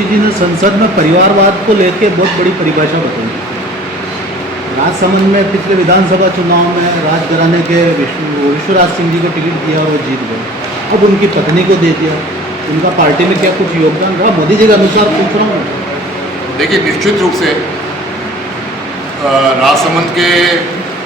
मोदी जी ने संसद में परिवारवाद को लेके बहुत बड़ी परिभाषा बताई। राजसमंद में पिछले विधानसभा चुनाव में राजघराने के विश्वराज सिंह जी को टिकट दिया और वो जीत गए। अब उनकी पत्नी को दे दिया। उनका पार्टी में क्या कुछ योगदान रहा? मोदी जी के अनुसार पूछ रहा हूँ। देखिए, निश्चित रूप से राजसमंद के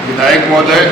विधायक महोदय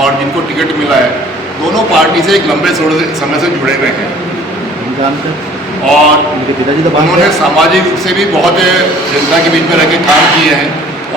और जिनको टिकट मिला है, दोनों पार्टी से एक लंबे समय से जुड़े हुए हैं और उन्होंने सामाजिक रूप से भी बहुत जनता के बीच में रह के काम किए हैं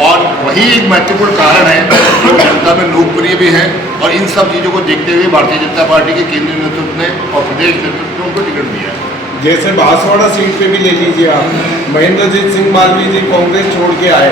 और वही एक महत्वपूर्ण कारण है जो जनता में लोकप्रिय भी है। और इन सब चीज़ों को देखते हुए भारतीय जनता पार्टी के केंद्रीय नेतृत्व ने और प्रदेश नेतृत्व ने उनको टिकट दिया है। जैसे बांसवाड़ा सीट पे भी ले लीजिए आप, महेंद्रजीत सिंह मालवीय जी कांग्रेस छोड़ के आए,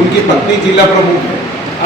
उनकी पत्नी जिला प्रमुख है,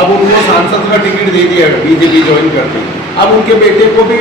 अब उनको सांसद का टिकट दे दिया, बीजेपी ज्वाइन कर दी। अब उनके बेटे को भी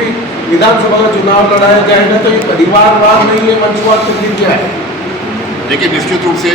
विधानसभा का चुनाव लड़ाया जाएगा, तो ये परिवारवाद नहीं है, वंशवाद तो फिर क्या है? देखिए, निश्चित रूप से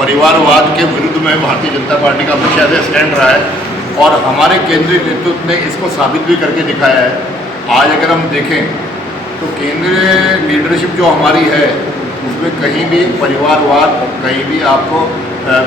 परिवारवाद के विरुद्ध में भारतीय जनता पार्टी का हमेशा से स्टैंड रहा है और हमारे केंद्रीय नेतृत्व ने इसको साबित भी करके दिखाया है। आज अगर हम देखें तो केंद्रीय लीडरशिप जो हमारी है उसमें कहीं भी परिवारवाद, कहीं भी आपको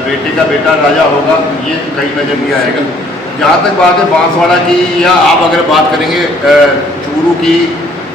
बेटे का बेटा राजा होगा, ये कहीं नजर नहीं आएगा। जहाँ तक बात है बांसवाड़ा की या आप अगर बात करेंगे चूरू की,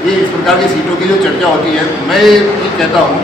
ये इस प्रकार की सीटों की जो चर्चा होती है, मैं ये कहता हूँ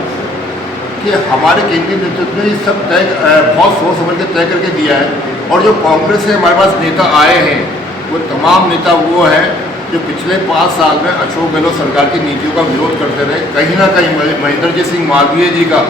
कि हमारे केंद्रीय नेतृत्व ने इस सब तय बहुत सोच समझ के तय करके दिया है। और जो कांग्रेस से हमारे पास नेता आए हैं वो तमाम नेता वो हैं जो पिछले 5 साल में अशोक गहलोत सरकार की नीतियों का विरोध करते रहे। कहीं ना कहीं महेंद्रजीत सिंह मालवीय जी का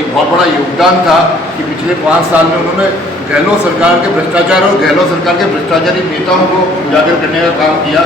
एक बहुत बड़ा योगदान था कि पिछले 5 साल में उन्होंने गहलोत सरकार के भ्रष्टाचार और गहलोत सरकार के भ्रष्टाचारी नेताओं को उजागर करने का काम किया।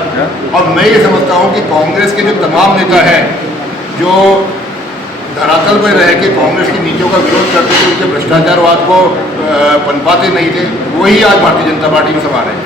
और मैं ये समझता हूँ कि कांग्रेस के जो तमाम नेता हैं जो धरातल पर रह के कांग्रेस की नीतियों का विरोध करते थे, उनके भ्रष्टाचारवाद को पनपाते नहीं थे, वही आज भारतीय जनता पार्टी में समा रहे हैं।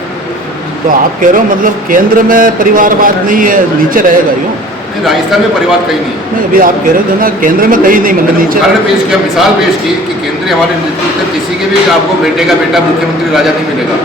तो आप कह रहे हो मतलब केंद्र में परिवारवाद नहीं है, नीचे रहेगा यूँ? नहीं, राजस्थान में परिवार कहीं नहीं। अभी आप कह रहे थे ना केंद्र में कहीं नहीं, मतलब नीचे। उदाहरण पेश किया, मिसाल पेश की कि केंद्रीय हमारे नेतृत्व में किसी के भी आपको बेटे का बेटा मुख्यमंत्री राजा नहीं मिलेगा।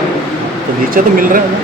तो नीचे तो मिल रहे हैं ना?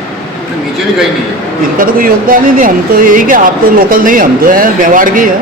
नीचे भी कहीं नहीं है। इनका तो कोई योगदान ही नहीं। हम तो यही कि आप तो लोकल नहीं, हम तो हैं मेवाड़ की है।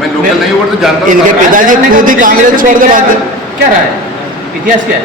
मैं लोकल नहीं हुआ तो जानता हूँ। इनके पिताजी खुद ही कांग्रेस छोड़ के भाग गए। क्या रहा है, इतिहास क्या है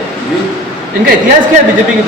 इनका? इतिहास क्या है बीजेपी के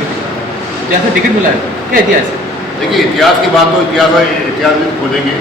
जैसे टिकट मिला है, क्या इतिहास है? देखिए, इतिहास की बात तो इतिहास में खोलेंगे,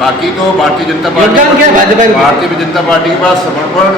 बाकी तो भारतीय जनता पार्टी के पास समर्पण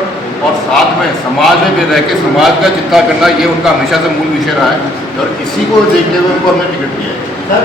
और साथ में समाज में भी रह के समाज का चिंता करना, ये उनका हमेशा से मूल विषय रहा है और इसी को देखते हुए उनको हमने टिकट दिया है। सर,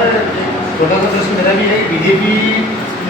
छोटा सा प्रश्न मेरा भी है, बीजेपी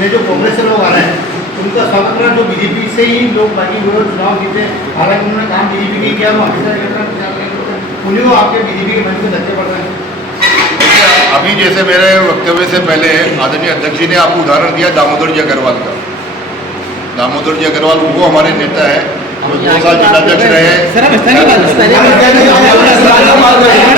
में जो कांग्रेस से लोग आ रहे हैं उनका स्वागत करा, जो बीजेपी से ही लोग बाकी हुए चुनाव जीते, हालांकि उन्होंने काम बीजेपी की किया, वो उन्हीं को आपके बीजेपी के मंच में धक्के पड़ रहे हैं। अभी जैसे मेरे वक्तव्य से पहले आदरणीय अध्यक्ष जी ने आपको उदाहरण दिया दामोदर जी अग्रवाल का। दामोदर जी अग्रवाल वो हमारे नेता है, जो 2 साल जिलाध्यक्ष रहे।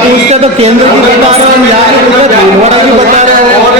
पूछते तो केंद्र की बता रहे हैं, यहाँ की बता रहे हैं और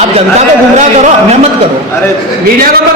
आप जनता को गुमराह करो, हमें मत करो। अरे मीडिया को मत,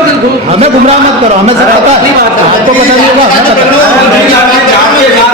हमें गुमराह मत करो, हमें सब पता है। आपको पता नहीं होगा,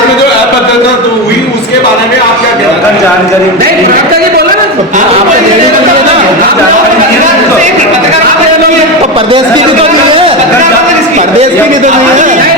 में जो अभद्रता हुई उसके बारे में आप क्या कहते हैं? जानकारी नहीं, प्रवक्ता बोला ना, तो प्रदेश की भी तो नहीं है, प्रदेश की भी तो नहीं है।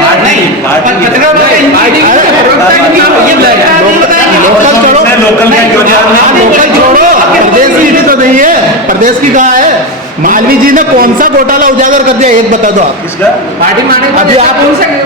लोकल छोड़ो, प्रदेश की भी तो नहीं है। प्रदेश की कहाँ है? मालवीय जी ने कौन सा घोटाला उजागर कर दिया, एक बता दो आप।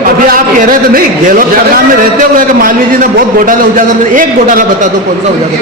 अभी आप कह रहे थे नहीं, गहलोत सरकार में रहते हुए कि मालवीय जी ने बहुत घोटाला उजागर कर, एक घोटाला बता दो कौन सा उजागर?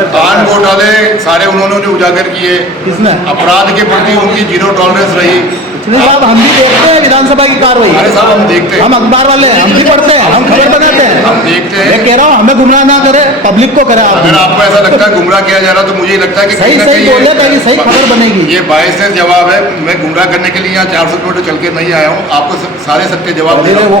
कान घोटाले सारे उन्होंने उजागर किए। किसने? अपराध के प्रति उनकी 0 टॉलरेंस रही। साहब हम भी देखते हैं विधानसभा की कार्रवाई। अरे साहब, हम देखते हैं, हम अखबार वाले हैं, हम भी पढ़ते हैं, हम खबर बनाते हैं, हम देखते हैं। मैं कह रहा हूँ हमें गुमराह ना करे, पब्लिक को करे। अगर आपको ऐसा लगता है गुमराह किया जा रहा तो मुझे लगता है कि सही बोले ताकि सही खबर बनेगी। ये बायस जवाब है। मैं गुमराह करने के लिए यहाँ 400 किलोमीटर चल के नहीं आया हूँ, आपको सारे सत्य जवाब दे रहा हूँ। वो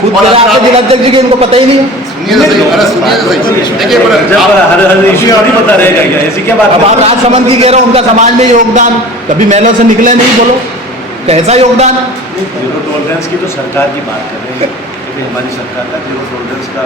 खुद जिलाध्यक्ष जी के इनको पता ही नहीं। सुनिए तो सही, अरे सुनिए तो सही। देखिए बता रहेगा ऐसी क्या बात? अब आप राजसमंद की कह रहे हो, उनका समाज में योगदान, कभी मेलों से निकले नहीं, बोलो कैसा योगदान? 0 टॉलरेंस की तो सरकार की बात कर रहे हैं, थे हमारी सरकार का जीरो टॉलरेंस का।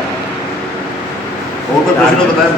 और कोई प्रश्न बताएं?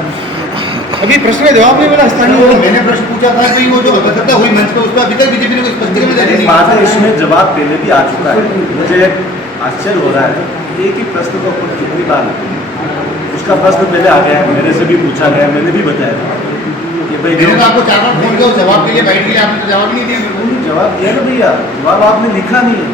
अभी प्रश्न का जवाब नहीं मिला स्थानीय लोग। मैंने प्रश्न पूछा था कि वो जो अभद्रता हुई मंच पे, उस पर अभी तक बीजेपी ने कोई स्पष्टीकरण जारी नहीं बात है, इसमें जवाब पहले भी आ चुका है। मुझे आश्चर्य हो रहा है एक ही प्रश्न को अपन कितनी बार उसका प्रश्न पहले आ गया है, मेरे से भी पूछा गया, मैंने भी बताया कि भाई मैंने तो आपको 4 बार फोन किया, जवाब के लिए बैठ के आपने तो जवाब नहीं दिया। जवाब दिया ना भैया, जवाब आपने लिखा नहीं है।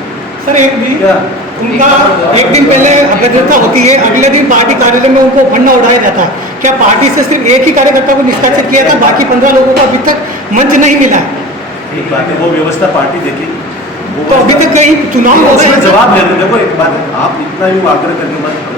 सर एक भी क्या उनका एक दिन पहले अभद्रता होती है, अगले दिन पार्टी कार्यालय में उनको फंडा उठाया जाता है। क्या पार्टी से सिर्फ एक ही कार्यकर्ता को निष्कासित किया था, बाकी 15 लोगों को अभी तक मंच नहीं मिला है? एक बात है, वो व्यवस्था पार्टी देखेगी। तो अभी तक कहीं चुनाव हो उसमें गए, जवाब ले रहे। देखो एक बात है, आप इतना ही आग्रह करके मत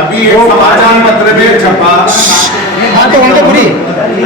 अभी एक समाचार पत्र में छपा, हाँ तो वहाँ पूरी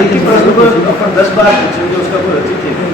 एक ही प्रश्न को अपन 10 बार पूछेंगे, उसका कोई औचित्य नहीं।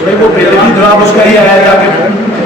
भाई वो पहले भी जवाब उसका ही आया था कि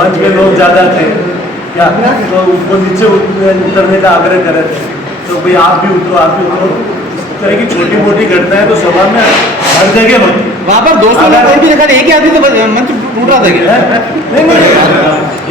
मंच में लोग ज्यादा थे क्या, तो उसको नीचे उतरने का आग्रह करे थे, तो भाई आप भी उतरो, आप भी उतरो। इस तरह की छोटी मोटी घटनाएं तो सभा में हर जगह होती है। वहाँ पर 200 लोग कोई भी देखा, एक ही आदमी तो मंच टूट रहा था क्या? नहीं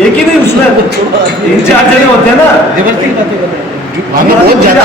एक ही नहीं, उसमें 3-4 जने होते हैं ना। जबरदस्ती बातें कर रहे हैं। वहाँ पे बहुत ज्यादा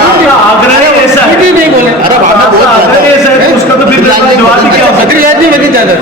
आग्रह ही ऐसा है, कुछ नहीं बोले। अरे वहाँ पे बहुत आग्रह ही ऐसा है, तो उसका तो फिर मेरा जवाब ही क्या हो सकता बद्री आज नहीं बनी ज्यादा। है?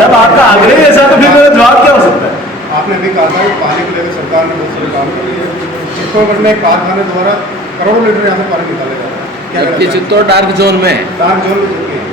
जब आपका आग्रह ही ऐसा है, तो फिर मेरा जवाब क्या हो सकता है? आपने भी कहा था कि पानी को लेकर सरकार ने बहुत सारे काम किए हैं। चित्तौड़गढ़ में एक कारखाने द्वारा करोड़ों लीटर यहाँ से पानी निकाला जा रहा है, क्या कहना जबकि चित्तौड़ डार्क जोन में है। डार्क जोन में चुके हैं।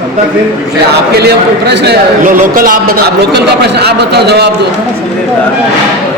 सत्ता दिन आपके लिए प्रश्न है, लोकल आप बताओ, आप लोकल का प्रश्न आप बताओ, जवाब दो।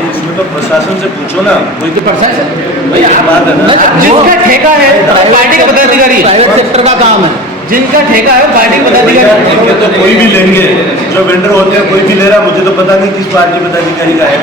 इसमें तो प्रशासन से पूछो ना। कोई तो प्रशासन भाई आप बात है ना। जिसका ठेका है पार्टी के पदाधिकारी, प्राइवेट सेक्टर का काम है। जिनका ठेका है पार्टी के पदाधिकारी। ये तो कोई भी लेंगे, जो वेंडर होते हैं कोई भी ले रहा, मुझे तो पता नहीं किस पार्टी पदाधिकारी का है,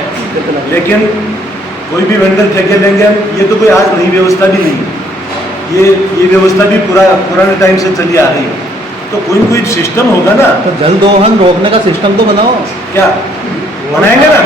लेकिन कोई भी वेंडर ठेके लेंगे। ये तो कोई आज नई व्यवस्था भी नहीं है, ये व्यवस्था भी पुराने टाइम से चली आ रही है। तो कोई कोई सिस्टम होगा ना। तो जल दोहन रोकने का सिस्टम तो बनाओ। क्या बनाएंगे ना,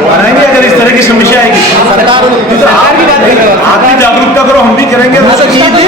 बनाएंगे अगर इस तरह की समस्या आएगी। सरकार सरकार की बात कर रहे हो, आप भी जागरूकता करो, हम भी करेंगे। तो की थी,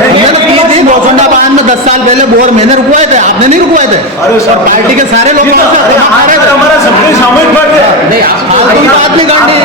मैंने तो की थी गोसुंडाबाद में 10 साल पहले बोर मैंने रुकवाए थे, आपने नहीं रुकवाए थे। अरे और पार्टी के सारे लोग वहाँ से अरे आ रहे थे। हमारा सबके सामूहिक फर्ज है। नहीं आप फालतू की बात नहीं करनी।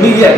नहीं है,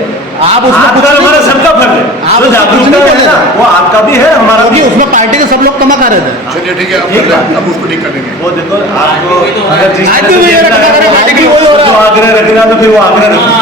आप उसमें आपका कुछ हमारा नहीं- सबका फर्ज है। आप जो उसमें जागरूकता कुछ नहीं है ना, बोले। वो आपका भी है, हमारा भी क्योंकि है। उसमें पार्टी के सब लोग कमा कर रहे थे। चलिए ठीक है, ठीक है। अब उसको ठीक कर देंगे। वो देखो आपको अगर जिस आज तरह भी से वही देखना रखा है, करें, आज पार्टी भी की वही हो रहा है। जो आग्रह रखेगा तो फिर वो आग्रह रखेगा।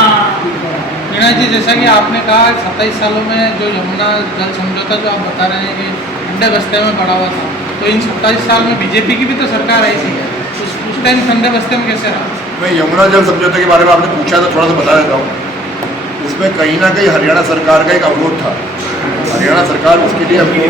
मीणा जी, जैसा कि आपने कहा 27 सालों में जो यमुना जल समझौता जो आप बता रहे हैं कि ठंडे बस्ते में पड़ा हुआ था, तो इन 27 साल में बीजेपी की भी तो सरकार ऐसी है, उस टाइम ठंडे बस्ते में कैसे रहा? मैं यमुना जल समझौते के बारे में आपने पूछा तो थोड़ा सा बता देता हूँ। उसमें कहीं ना कहीं हरियाणा सरकार का एक अवरोध था। हरियाणा सरकार उसके लिए अपनी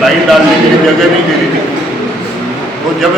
लाइन डालने के लिए जगह नहीं दे रही थी। तो जब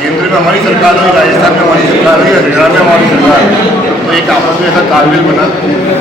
केंद्र में हमारी सरकार हुई, राजस्थान में हमारी सरकार हुई, हरियाणा में हमारी सरकार हुई, तो एक आपस में ऐसा तालमेल बना,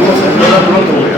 वो समझौता तुरंत हो गया।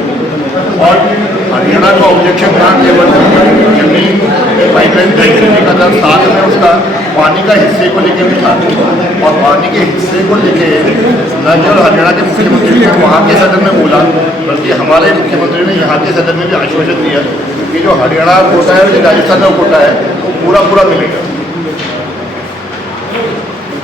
और हरियाणा का ऑब्जेक्शन था केवल जमीन पाइपलाइन तय करने का था, साथ में उसका पानी का हिस्से को लेके भी था। और पानी के हिस्से को लेके न केवल हरियाणा के मुख्यमंत्री ने वहाँ के सदन में बोला, बल्कि हमारे मुख्यमंत्री ने यहाँ के सदन में भी आश्वासन दिया कि जो हरियाणा कोटा है, जो राजस्थान का कोटा है, वो पूरा पूरा मिलेगा।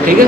ठीक है।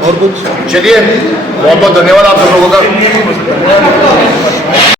और कुछ चलिए, बहुत बहुत धन्यवाद आप सब लोगों का।